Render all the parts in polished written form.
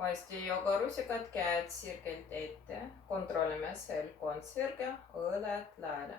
Hästi jogarusikad, käed sirgelt ette. Kontrollime selg on sirge, õled lääle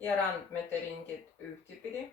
ja randmete ringid ühtepidi.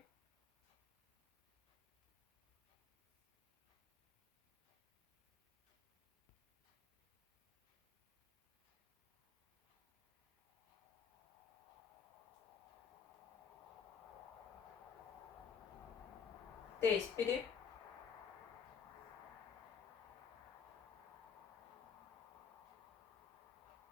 Teistpidi.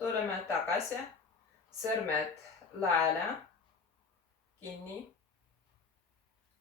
Tuleme tagasi, sõrmed lääle, kinni,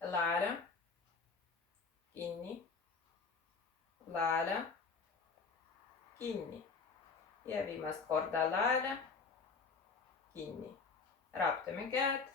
lääle, kinni, lääle, kinni ja viimast korda lääle, kinni. Raptame käed.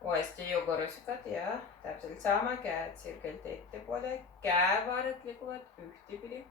Uuesti jogarusikad ja täpselt sama, käed sirgelt ettepoole, käevarred liiguvad ühtepidi.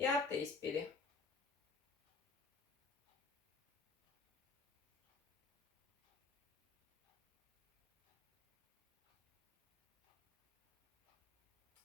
Ja teistpidi.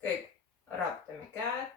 Kõik raptame käed.